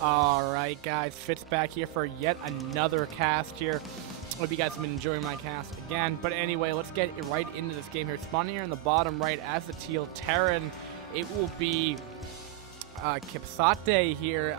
Alright guys, Fitz back here for yet another cast here. Hope you guys have been enjoying my cast again. But anyway, let's get right into this game here. Spawning here in the bottom right as the Teal Terran, it will be Kipsate here,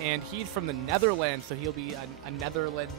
and he's from the Netherlands, so he'll be a Netherlands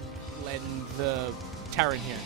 Terran here.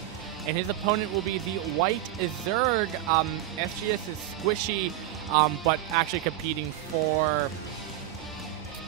And his opponent will be the White Zerg. SGS is squishy, but actually competing for...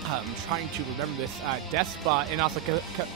I'm trying to remember this, DeSPA, and also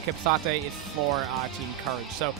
Kipsate is for Team Courage. So,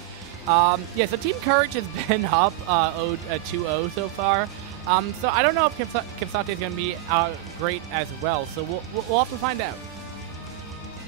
yeah, so Team Courage has been up 2-0 so far. So I don't know if Kipsate is going to be great as well. So we'll have to find out.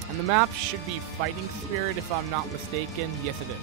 And the map should be Fighting Spirit, if I'm not mistaken. Yes, it is.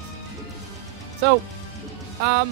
So, I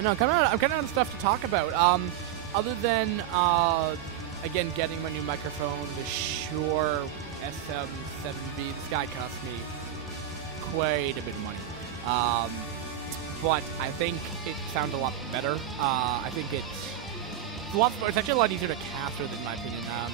know I'm kind of out of stuff to talk about. Other than again, getting my new microphone, the Shure SM7B. This guy cost me quite a bit of money. But I think it sounds a lot better. I think it's actually a lot easier to cast with, in my opinion. I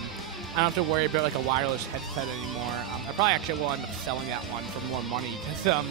don't have to worry about like a wireless headset anymore. I probably actually will end up selling that one for more money because I'm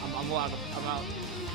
kind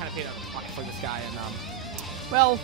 of paid out of pocket for this guy, and well,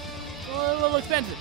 a little expensive.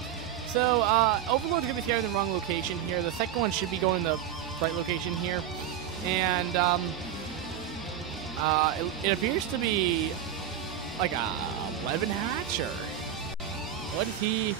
So, Overlord's going to be carrying the wrong location here. The second one should be going the right location here. And, it appears to be like a 11 hatch, or what is he?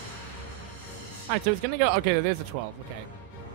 Alright, so he's going to go, okay, there's a 12, okay.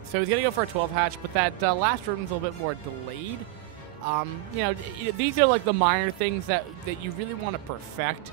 So he's going to go for a 12 hatch, but that last room's a little bit more delayed. You know, these are like the minor things that you really want to perfect.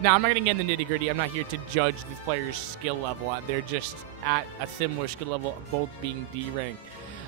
Now, I'm not going to get in the nitty-gritty. I'm not here to judge these players' skill level. They're just at a similar skill level, both being D-rank.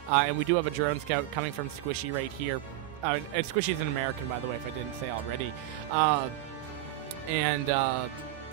And we do have a drone scout coming from Squishy right here. And Squishy's an American, by the way, if I didn't say already. Yeah,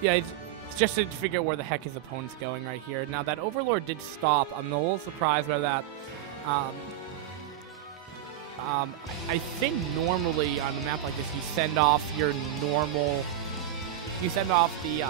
it's just to figure out where the heck his opponent's going right here. Now, that Overlord did stop. I'm a little surprised by that. I think normally on a map like this, you send off your normal... You send off the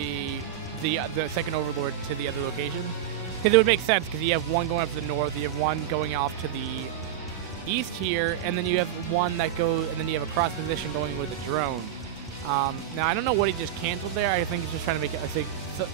the second Overlord to the other location, because it would make sense, because you have one going up to the north, you have one going off to the east here, and then you have one that goes, and then you have a cross position going with the drone. Now I don't know what he just canceled there. I think he's just trying to make it. I think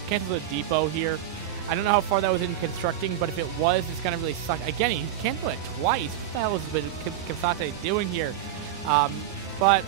cancel the depot here. I don't know how far that was in constructing, but if it was, it's going to really suck. Again, he canceled it twice. What the hell is Kipsate doing here? Kipsate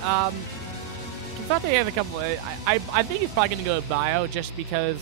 has a couple of... I think he's probably going to go to Bio just because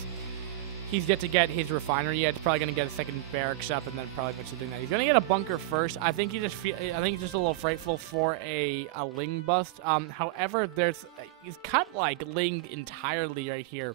he's yet to get his refinery yet. He's probably going to get a second barracks up and then probably eventually doing that. He's going to get a bunker first. I think he's just a little frightful for a Ling bust. However, he's cut like Ling entirely right here.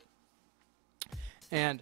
And...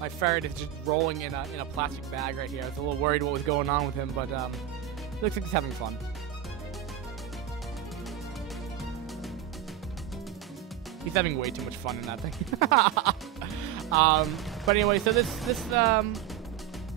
my ferret is just rolling in a plastic bag right here. I was a little worried what was going on with him, but looks like he's having fun. He's having way too much fun in that thing. But anyway, so this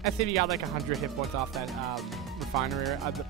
SCV got like 100 hit points off that refinery, the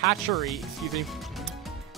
hatchery, excuse me.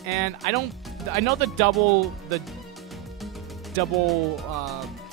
And I know the double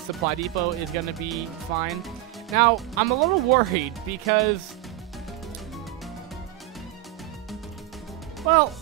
supply depot is going to be fine. Now, I'm a little worried because, well,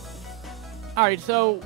alright, so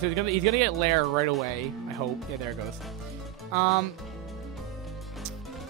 he's gonna get Lair right away, I hope. Yeah, there it goes.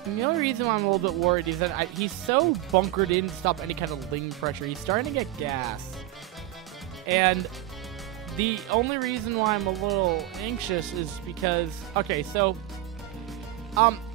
The only reason why I'm a little bit worried is that he's so bunkered in to stop any kind of Ling pressure. He's starting to get gas. And the only reason why I'm a little anxious is because, okay, so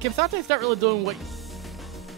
Kipsate's not really doing what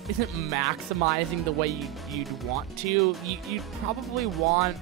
isn't maximizing the way you'd want to. You'd probably want...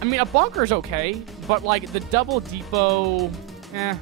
I mean, a bunker's okay, but, like, the double depot, I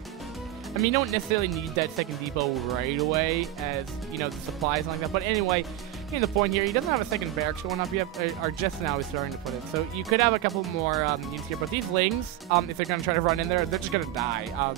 mean, you don't necessarily need that second depot right away, as, you know, the supplies like that. But anyway, the point here, he doesn't have a second barracks going up yet, or just now he's starting to put it. So you could have a couple more units here. But these Lings, if they're going to try to run in there, they're just going to die.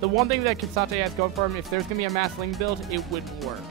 The one thing that Kipsate has going for him, if there's going to be a mass Ling build, it wouldn't work.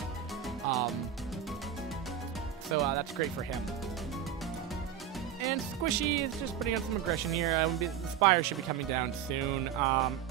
So that's great for him. And Squishy is just putting out some aggression here. The Spire should be coming down soon.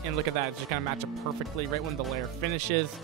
And look at that. It's just going to match up perfectly right when the lair finishes.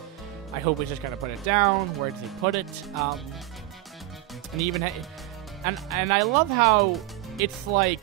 I hope he's just going to put it down. Where does he put it? And even... And I love how it's, like,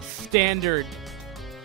standard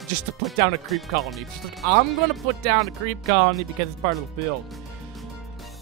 just to put down a creep colony. It's just like, I'm going to put down a creep colony because it's part of the build.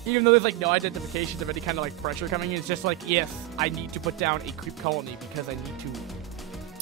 Even though there's, like, no identification of any kind of, like, pressure coming in, it's just like, yes, I need to put down a creep colony because I need to.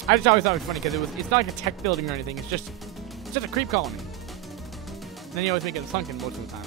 I just always thought it was funny because it's not like a tech building or anything. It's just a creep colony. And then you always make it sunken most of the time.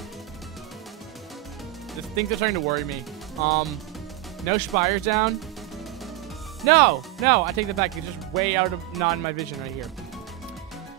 Things are starting to worry me. No Spires down. No, I take that back. It's just way out of not in my vision right here.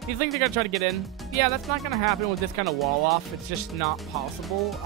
These things are gonna try to get in. Yeah, that's not gonna happen with this kind of wall off. It's just not possible.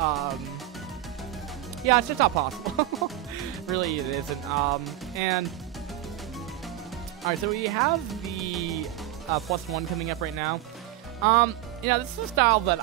Yeah, it's just not possible. Really, it isn't. And all right, so we have the +1 coming up right now. You know, this is a style that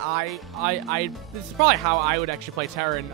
this is probably how I would actually play Terran.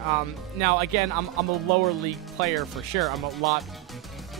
Now, again, I'm a lower league player for sure. I'm a lot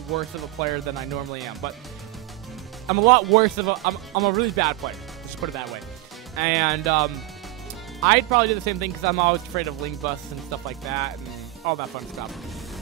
worse of a player than I normally am, but I'm a lot worse of I'm a really bad player. Let's just put it that way. And I'd probably do the same thing because I'm always afraid of link busts and stuff like that and all that fun stuff.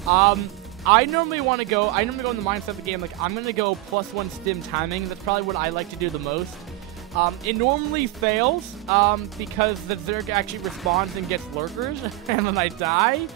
I normally in the mindset of the game like I'm gonna go +1 stim timing. That's probably what I like to do the most. It normally fails because the Zerg actually responds and gets lurkers, and then I die.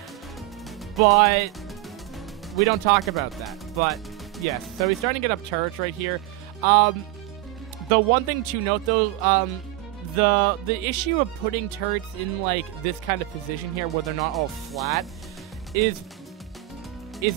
But we don't talk about that. But yes, so he's starting to get up turrets right here. The one thing to note though, the issue of putting turrets in like this kind of position here, where they're not all flat, is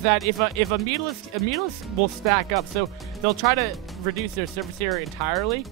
that if a Meatless will stack up, so they'll try to reduce their surface area entirely.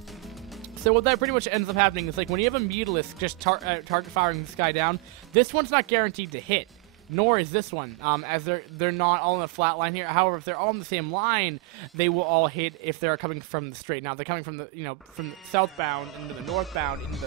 So what that pretty much ends up happening is like when you have a Meatless just target firing this guy down, this one's not guaranteed to hit. Nor is this one, as they're not all in a flat line here. However, if they're all in the same line, they will all hit if they're coming from the straight. Now, if they're coming from the from the southbound into the northbound into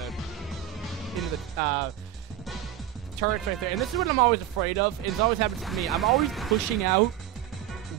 the turrets right there. And this is what I'm always afraid of. It's always happens to me. I'm always pushing out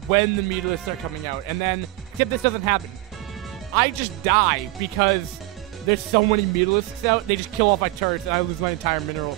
when the Meatless are coming out, and then except this doesn't happen. I just die because there's so many Meatless out. They just kill off my turrets, and I lose my entire mineral.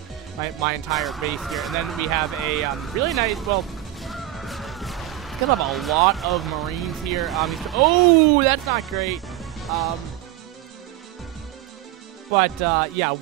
My entire base here. And then we have a really nice, well, because I have a lot of Marines here. Oh, that's not great. Yeah,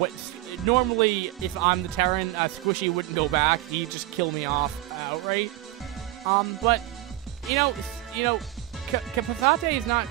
normally if I'm the Terran, Squishy wouldn't go back. He'd just kill me off outright. But you know, Kipsate is not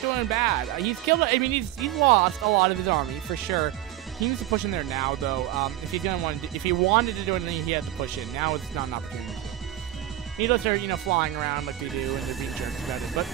doing bad. He's killed. I mean, he's lost a lot of his army for sure. He needs to push in there now, though. If he wanted to do anything, he had to push in. Now it's not an opportunity. Needless are, flying around like they do, and they're being jerks about it. But,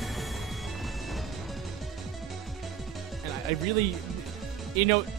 and I really,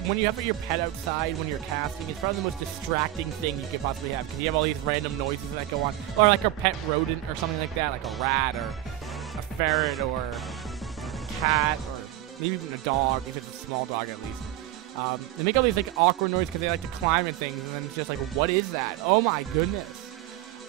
when you have your pet outside when you're casting, it's probably the most distracting thing you could possibly have because you have all these random noises that go on, or like a pet rodent or something like that, like a rat or a ferret or a cat or maybe even a dog if it's a small dog at least. They make all these like awkward noises because they like to climb and things, and then it's just like, what is that? Oh my goodness!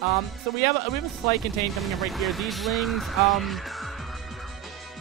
So we have a slight contain coming up right here. These lings,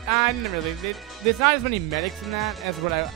I didn't really. There's not as many medics in that as what I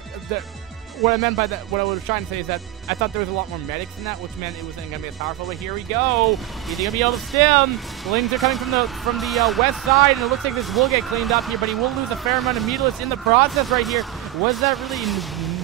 meant by that. What I was trying to say is that I thought there was a lot more medics in that, which meant it wasn't gonna be as powerful. But here we go. He's gonna be able to stim. The lings are coming from the west side, and it looks like this will get cleaned up here, but he will lose a fair amount of Meatless in the process right here. Was that really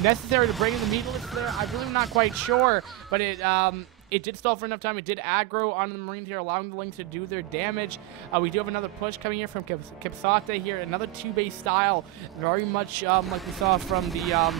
necessary to bring in the Meatless there? I'm really not quite sure, but it did stall for enough time. It did aggro on the Marines here, allowing the Lings to do their damage. We do have another push coming here from Kipsate here. Another 2-base style, very much like we saw from the...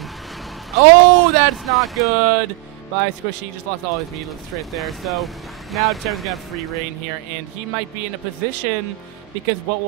Oh, that's not good by Squishy. He just lost all his Meatless right there. So now Terran's going to have free reign here, and he might be in a position... Because what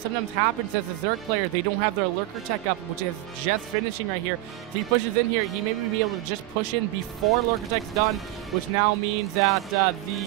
sometimes happens as a Zerg player, they don't have their Lurker tech up, which is just finishing right here. If he pushes in here, he may be able to just push in before Lurker tech's done, which now means that these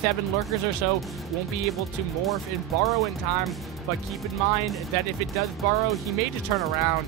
7 Lurkers or so won't be able to morph and burrow in time. But keep in mind that if it does burrow, he may just turn around.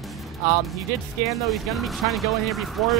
He did scan, though. He's going to be trying to go in here before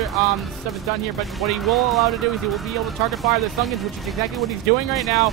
stuff is done here, but what he will allow to do is he will be able to target fire the Sunkens, which is exactly what he's doing right now.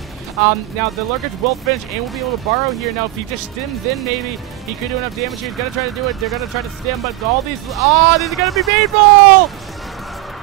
Now, the Lurkers will finish and will be able to borrow here. Now, if he just stims in, maybe he could do enough damage here. He's going to try to do it. They're going to try to stim, but all these... Oh, these are going to be painful!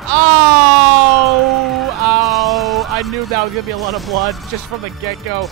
Oh, I knew that was going to be a lot of blood just from the get-go.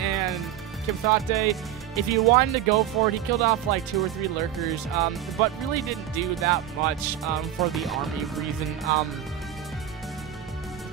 And Kipsate, if he wanted to go for it, he killed off like 2 or 3 Lurkers, but really didn't do that much for the army reason. He's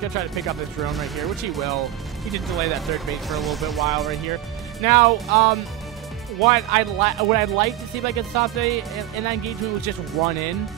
going to try to pick up this drone right here, which he will. He did delay that third base for a little bit while right here. Now, what I'd like to see by Kipsate in that engagement was just run in.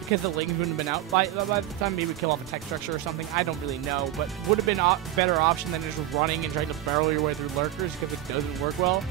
Because the Lings wouldn't have been out by the time, maybe kill off a tech structure or something. I don't really know, but would have been a better option than just running and trying to barrel your way through Lurkers because it doesn't work well.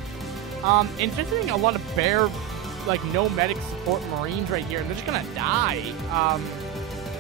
And just seeing a lot of bare, like, no medic support Marines right here, and they're just gonna die.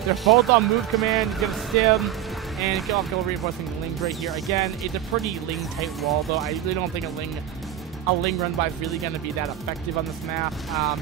They're both on move command, gonna stim, and kill off kill reinforcing the Lings right here. Again, it's a pretty Ling tight wall, though. I really don't think a Ling run by is really going to be that effective on this map.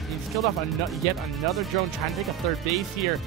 He's killed off yet another drone trying to take a third base here.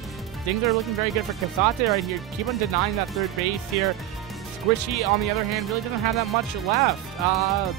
Things are looking very good for Kipsate right here. Keep on denying that third base here. Squishy, on the other hand, really doesn't have that much left. I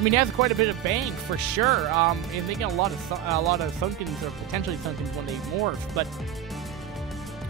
mean, he has quite a bit of bank for sure. And making a lot of Sunkens or potentially Sunkens when they morph, but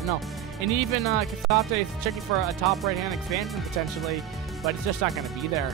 no. And even Kipsate is checking for a top right-hand expansion potentially. But it's just not going to be there,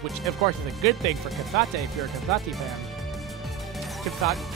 which, of course, is a good thing for Kipsate if you're a Kipsate fan.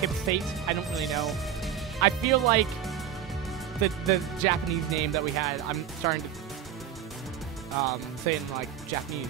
Kipsate, I don't really know. I feel like the Japanese name that we had, I'm starting to say in, like, Japanese.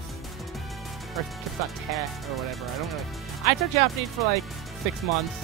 Or Kipsate or whatever. I don't really... I took Japanese for, like, 6 months.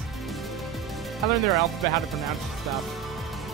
I learned their alphabet, how to pronounce stuff.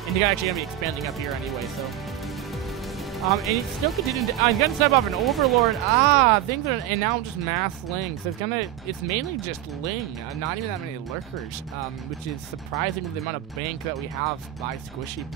And you're actually going to be expanding up here anyway, so... and he's still continuing to, he's gonna step off an Overlord. Things are, and now just mass Ling. So it's mainly just Ling, not even that many Lurkers, which is surprising with the amount of bank that we have by Squishy,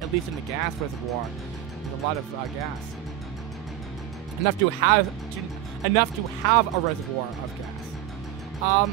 at least in the gas reservoir. There's a lot of gas. Enough to have a reservoir of gas.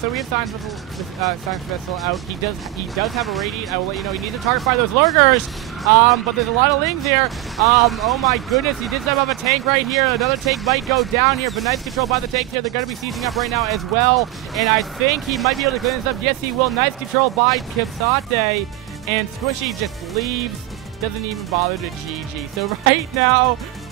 So we have Science Vessel out. He does have a radiant. I will let you know he needs to target fire those Lurkers. But there's a lot of Lings here. Oh my goodness, he did step up a tank right here. Another tank might go down here, but nice control by the tanks here. They're going to be seizing up right now as well. And I think he might be able to clean this up. Yes, he will. Nice control by Kipsate. And Squishy just leaves. Doesn't even bother to GG. So right now,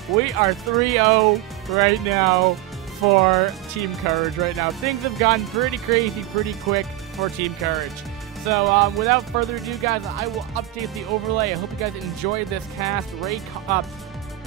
we are 3-0 right now for Team Courage right now. Things have gotten pretty crazy pretty quick for Team Courage. So without further ado, guys, I will update the overlay. I hope you guys enjoyed this cast. Rate,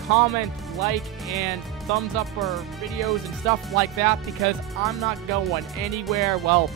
comment, like, and thumbs up for videos and stuff like that, because I'm not going anywhere. Well,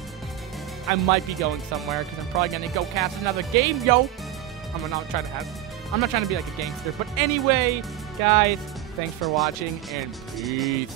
I might be going somewhere because I'm probably gonna go cast another game, yo. I'm not trying to be like a gangster, but anyway, guys, thanks for watching and peace.